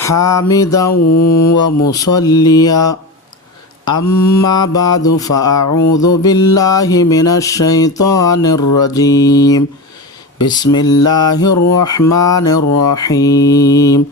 حامدا ومصليا أما بعد فأعوذ بالله من الشيطان الرجيم بسم الله الرحمن الرحيم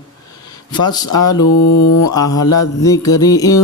فاسألوا أهل الذكر إن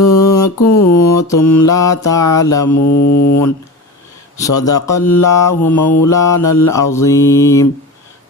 كنتم لا تعلمون صدق الله مولانا العظيم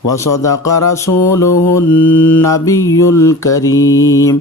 وصدق رسوله النبي الكريم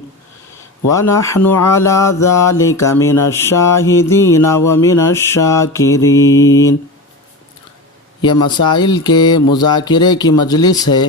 ونحن على ذلك من الشاہدین ومن الشاکرین۔ یہ مسائل کے مذاکرے کی مجلس ہے۔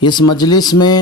اس مجلس میں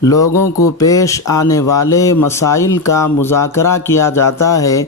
لوگوں کو پیش آنے والے مسائل کا مذاکرہ کیا جاتا ہے۔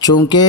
چونکہ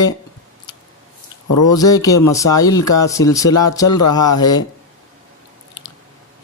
روزے کے مسائل کا سلسلہ چل رہا ہے،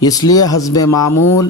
اس لیے حسب معمول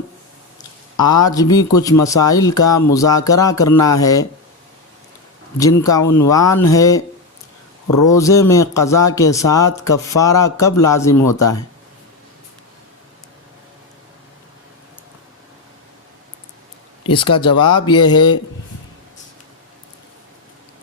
آج بھی کچھ مسائل کا مذاکرہ کرنا ہے، جن کا عنوان ہے روزے میں قضا کے ساتھ کفارہ کب لازم ہوتا ہے۔ اس کا جواب یہ ہے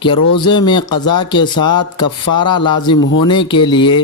کہ روزے میں قضا کے ساتھ کفارہ لازم ہونے کے لیے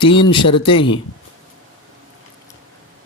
3 شرطیں ہیں۔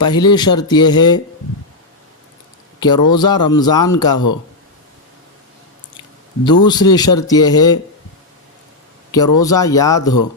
پہلی شرط یہ ہے کہ روزہ رمضان کا ہو۔ دوسری شرط یہ ہے کہ روزہ یاد ہو۔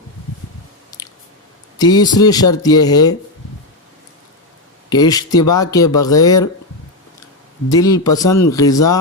تیسری شرط یہ ہے کہ اشتباہ کے بغیر دل پسند غذا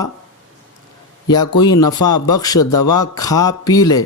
یا کوئی نفع بخش دوا کھا پی لے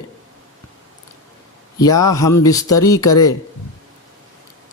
یا ہم بستری کرے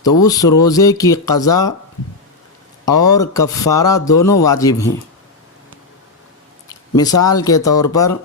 تو اس روزے کی قضا اور کفارہ دونوں واجب ہیں۔ مثال کے طور پر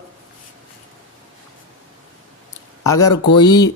اگر کوئی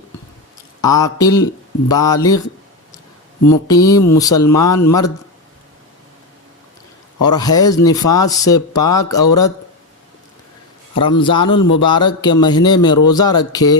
عاقل بالغ مقیم مسلمان مرد اور حیض نفاس سے پاک عورت رمضان المبارک کے مہینے میں روزہ رکھے،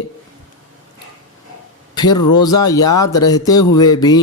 پھر روزہ یاد رہتے ہوئے بھی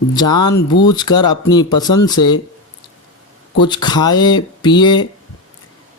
جان بوجھ کر اپنی پسند سے کچھ کھائے پیے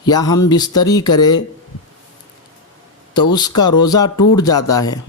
یا ہم بستری کرے تو اس کا روزہ ٹوٹ جاتا ہے۔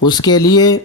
اس کے لیے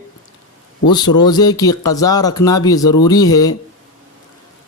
اس روزے کی قضا رکھنا بھی ضروری ہے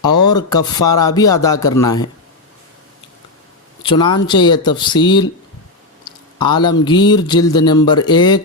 اور کفارہ بھی ادا کرنا ہے۔ چنانچہ یہ تفصیل عالمگیر جلد نمبر 1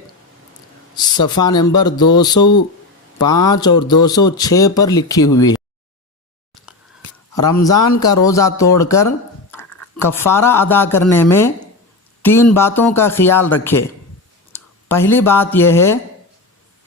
صفحہ نمبر 205 اور 206 پر لکھی ہوئی ہے۔ رمضان کا روزہ توڑ کر کفارہ ادا کرنے میں 3 باتوں کا خیال رکھے۔ پہلی بات یہ ہے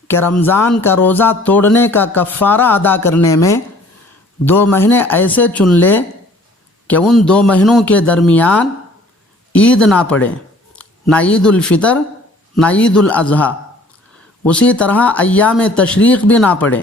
کہ رمضان کا روزہ توڑنے کا کفارہ ادا کرنے میں 2 مہینے ایسے چن لے کہ ان 2 مہینوں کے درمیان عید نہ پڑے، نہ عید الفطر نہ عید الاضحیٰ۔ اسی طرح ایام تشریق بھی نہ پڑے،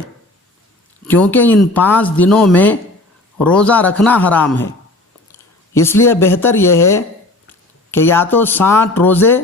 کیونکہ ان 5 دنوں میں روزہ رکھنا حرام ہے۔ اس لیے بہتر یہ ہے کہ یا تو 60 روزے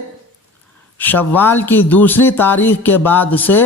شوال کی 2 تاریخ کے بعد سے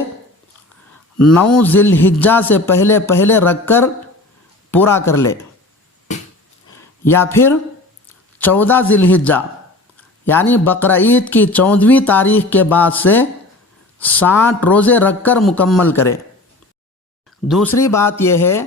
9 ذی الحجہ سے پہلے رکھ کر پورا کر لے، یا پھر 14 ذی الحجہ یعنی بقرہ عید کی 14ویں تاریخ کے بعد سے 60 روزے رکھ کر مکمل کرے۔ دوسری بات یہ ہے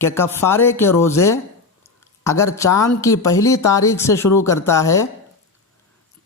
کہ کفارے کے روزے اگر چاند کی پہلی تاریخ سے شروع کرتا ہے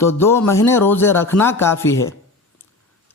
تو 2 مہینے روزے رکھنا کافی ہے،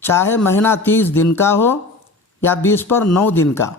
چاہے مہینہ 30 دن کا ہو یا 20 پر 9 دن کا۔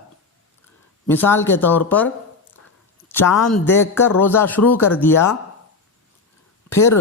مثال کے طور پر چاند دیکھ کر روزہ شروع کر دیا، پھر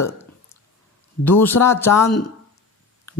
دوسرا چاند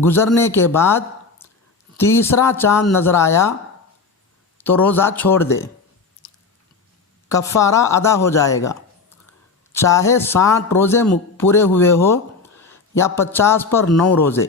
گزرنے کے بعد تیسرا چاند نظر آیا تو روزہ چھوڑ دے، کفارہ ادا ہو جائے گا، چاہے 60 روزے پورے ہوئے ہو یا 50 پر 9 روزے۔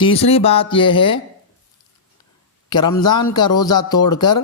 تیسری بات یہ ہے کہ رمضان کا روزہ توڑ کر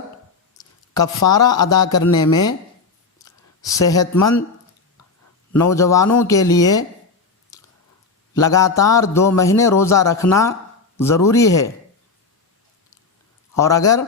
کفارہ ادا کرنے میں صحت مند نوجوانوں کے لیے لگاتار 2 مہینے روزہ رکھنا ضروری ہے، اور اگر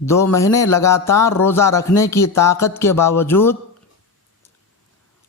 2 مہینے لگاتار روزہ رکھنے کی طاقت کے باوجود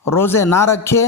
روزے نہ رکھے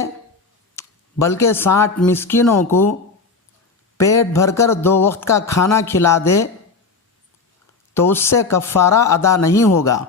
بلکہ 60 مسکینوں کو پیٹ بھر کر 2 وقت کا کھانا کھلا دے تو اس سے کفارہ ادا نہیں ہوگا۔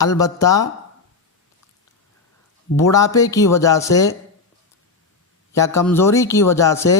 البتہ بوڑھاپے کی وجہ سے یا کمزوری کی وجہ سے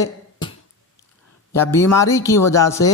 یا بیماری کی وجہ سے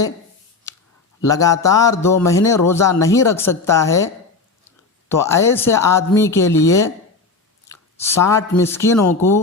لگاتار 2 مہینے روزہ نہیں رکھ سکتا ہے تو ایسے آدمی کے لیے 60 مسکینوں کو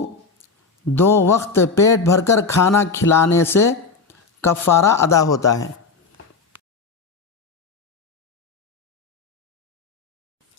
2 وقت پیٹ بھر کر کھانا کھلانے سے کفارہ ادا ہوتا ہے۔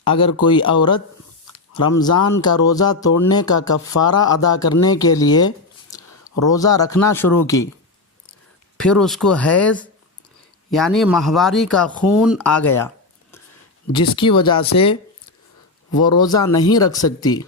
اگر کوئی عورت رمضان کا روزہ توڑنے کا کفارہ ادا کرنے کے لیے روزہ رکھنا شروع کی، پھر اس کو حیض یعنی ماہواری کا خون آ گیا جس کی وجہ سے وہ روزہ نہیں رکھ سکتی،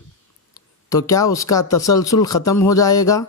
تو کیا اس کا تسلسل ختم ہو جائے گا؟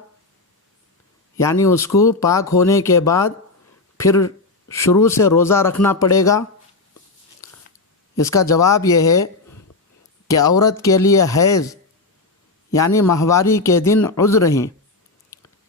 یعنی اس کو پاک ہونے کے بعد پھر شروع سے روزہ رکھنا پڑے گا؟ اس کا جواب یہ ہے کہ عورت کے لیے حیض یعنی ماہواری کے دن عذر ہیں،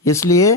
اس لیے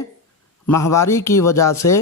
ماہواری کی وجہ سے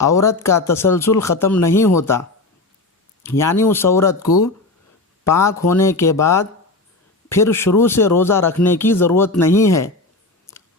عورت کا تسلسل ختم نہیں ہوتا، یعنی اس عورت کو پاک ہونے کے بعد پھر شروع سے روزہ رکھنے کی ضرورت نہیں ہے،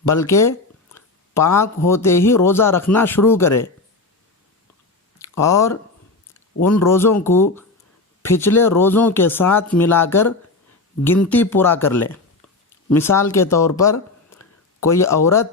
بلکہ پاک ہوتے ہی روزہ رکھنا شروع کرے اور ان روزوں کو پچھلے روزوں کے ساتھ ملا کر گنتی پورا کر لے۔ مثال کے طور پر کوئی عورت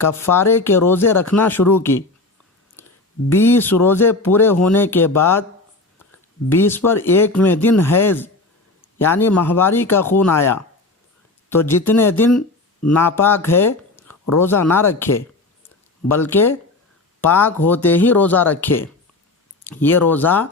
کفارے کے روزے رکھنا شروع کی، 20 روزے پورے ہونے کے بعد 20 پر 1ویں دن حیض یعنی ماہواری کا خون آیا تو جتنے دن ناپاک ہے روزہ نہ رکھے بلکہ پاک ہوتے ہی روزہ رکھے۔ یہ روزہ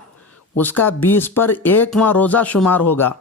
اس کا 20 پر 1واں روزہ شمار ہوگا۔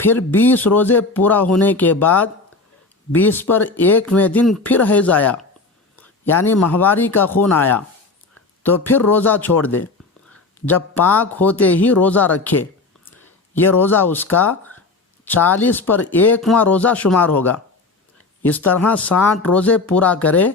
پھر 20 روزے پورا ہونے کے بعد 20 پر 1ویں دن پھر حیض آیا یعنی ماہواری کا خون آیا تو پھر روزہ چھوڑ دے، جب پاک ہوتے ہی روزہ رکھے۔ یہ روزہ اس کا 40 پر 1واں روزہ شمار ہوگا۔ اس طرح 60 روزے پورا کرے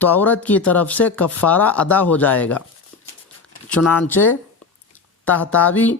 تو عورت کی طرف سے کفارہ ادا ہو جائے گا۔ چنانچہ تحتاوی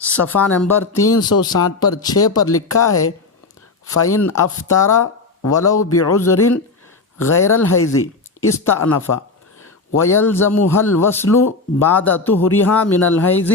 صفحہ نمبر 360 پر 6 پر لکھا ہے، فَإِنْ أَفْطَرَ وَلَوْ بِعُذْرٍ غَيْرَ الْحَيْضِ اسْتَأْنَفَ وَيَلْزَمُهَا الْوَصْلُ بَعْدَ طُهْرِهَا مِنَ الْحَيْضِ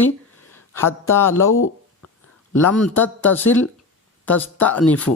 حَتَّى لَوْ لَمْ تَتَّصِلْ تَسْتَأْنِفُ۔